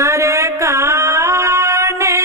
अरे काने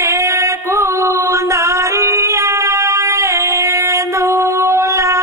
कुंदरिया दूल्हा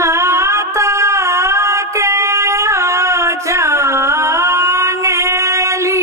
हाथ के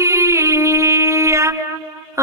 चांगेलिया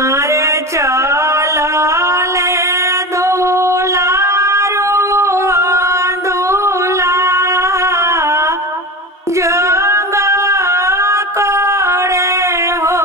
अरे चल ले दुलारू दूल्हा जग करे हो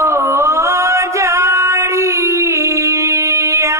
जड़िया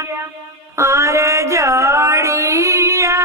अरे जड़िया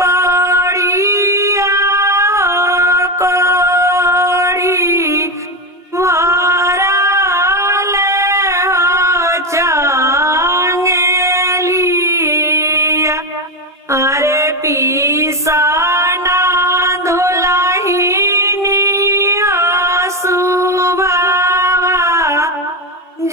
कड़िया कड़ी भरले हो चांगेलिया अरे पीसाना दुल्हिनिया सुबावा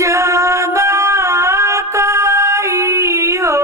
जग कई हो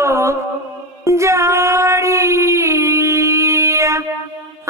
जड़िया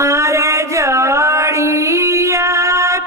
अरे जड़िया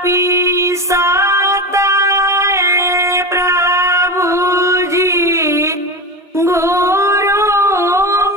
पीसाता है प्रभु जी गुरु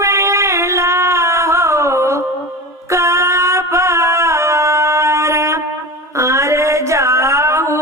मेला हो कपार अरे जाऊ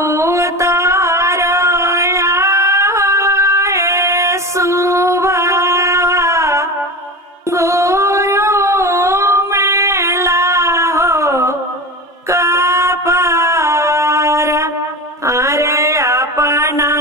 तारया सुबावा गुरु मेला हो कपार अरे अपना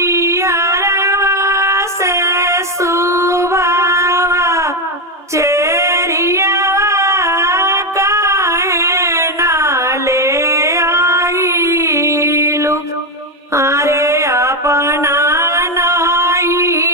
नैहरवा से सुबावा चेरिया काहे ना ले आइलू अरे अपना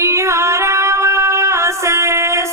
नैहरवा से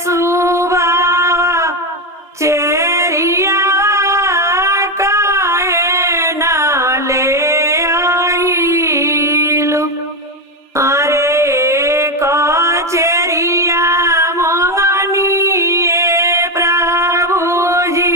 सुबावा चेरिया काहे ना ले आइलू अरे कचेरिया मंगनिए प्रभु जी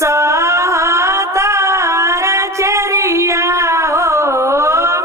सहतार चेरिया हो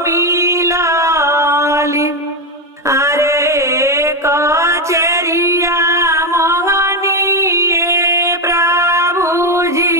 मिलली अरे कचेरिया मंगनिए प्रभु जी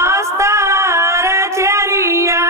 सहस्तार चेरिया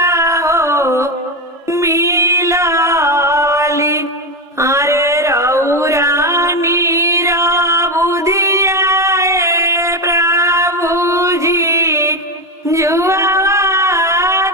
हो मिलली अरे रौरानी बुधिया प्रभु जी जुआवा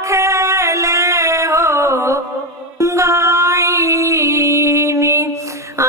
खेले हो गाइनी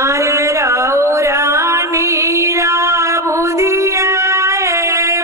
अरे रौरानी बुधिया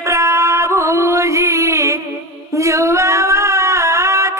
प्रभु जी जुआवा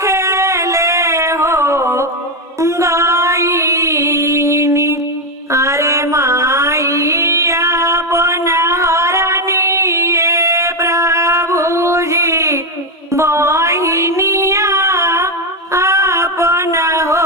खेले हो गाइनी अरे माइया पनहरनिए प्रभु जी बहिनिया आपन हो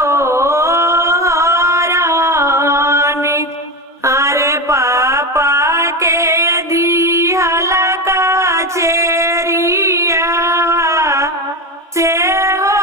हरानी अरे पापा के दिहल का चेरिया से हो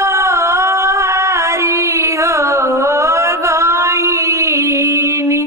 हरी हो गईनी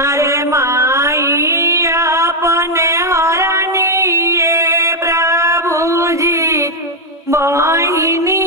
अरे माई अपने हरनिए प्रभु जी बहिनी